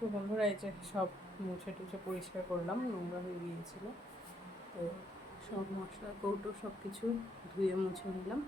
তো বন্ধুরা এই যে সব মুছে টুছে পরিষ্কার করলাম, নোংরা হয়ে গিয়েছিল। তো সব মশলা কৌটো সব কিছু ধুয়ে মুছে নিলাম।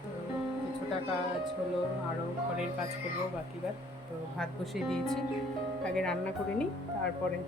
তো কিছুটা কাজ হলো, আরও ঘরের কাজ করবো বাকি কাজ। তো ভাত বসিয়ে দিয়েছি, আগে রান্না করে নিই, তারপরে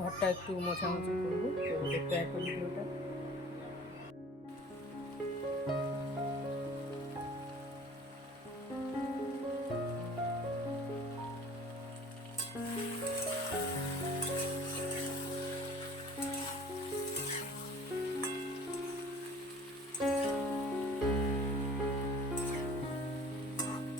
ঘরটা একটু মোছামুছি করবো। তো দেখতে থাকো ভিডিওটা।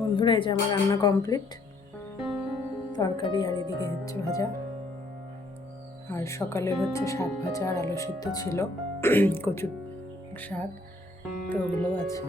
বন্ধুরা এই যে আমার রান্না কমপ্লিট, তরকারি আর এদিকে হচ্ছে ভাজা, আর সকালের হচ্ছে শাক ভাজা আর আলু সিদ্ধ ছিল, কচুর শাক, তো ওগুলো আছে।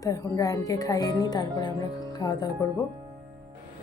তো এখন রায়নকে খাইয়ে নিই, তারপরে আমরা খাওয়া দাওয়া করবো।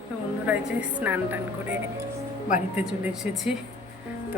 তো বন্ধুরা এই যে স্নান টান করে বাড়িতে চলে এসেছি। তো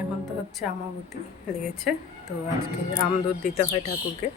এখন তো হচ্ছে আমাবতী লেগেছে, তো আজকে আম দুধ দিতে হয় ঠাকুরকে।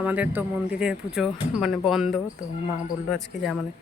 আমাদের তো মন্দিরে পুজো মানে বন্ধ, তো মা বললো আজকে যে আমাদের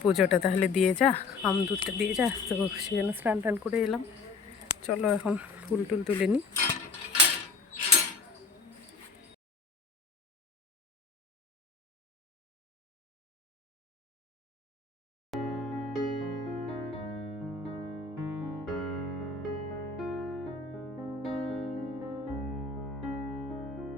পুজোটা তাহলে দিয়ে যা, আম দুধটা দিয়ে যা। তো সেজন্য স্নান টান করে এলাম। চলো এখন ফুল টুল তুলে নিই।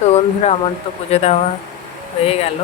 তো বন্ধুরা আমার তো পুজো দেওয়া হয়ে গেল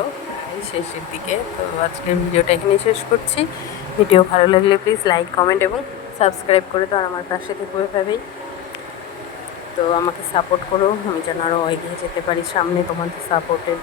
এই শেষের দিকে। তো আজকের ভিডিওটা এখানেই শেষ করছি। ভিডিও ভালো লাগলে প্লিজ লাইক কমেন্ট এবং সাবস্ক্রাইব করে তো আর আমার পাশে থেকে এভাবেই তো আমাকে সাপোর্ট করো, আমি যেন আরও এগিয়ে যেতে পারি সামনে তোমাদের সাপোর্টের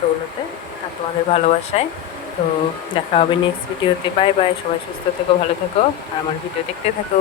দৌলতে আর তোমাদের ভালোবাসায়। তো দেখা হবে নেক্সট ভিডিওতে। বাই বাই, সবাই সুস্থ থেকো, ভালো থেকো আর আমার ভিডিও দেখতে থাকো।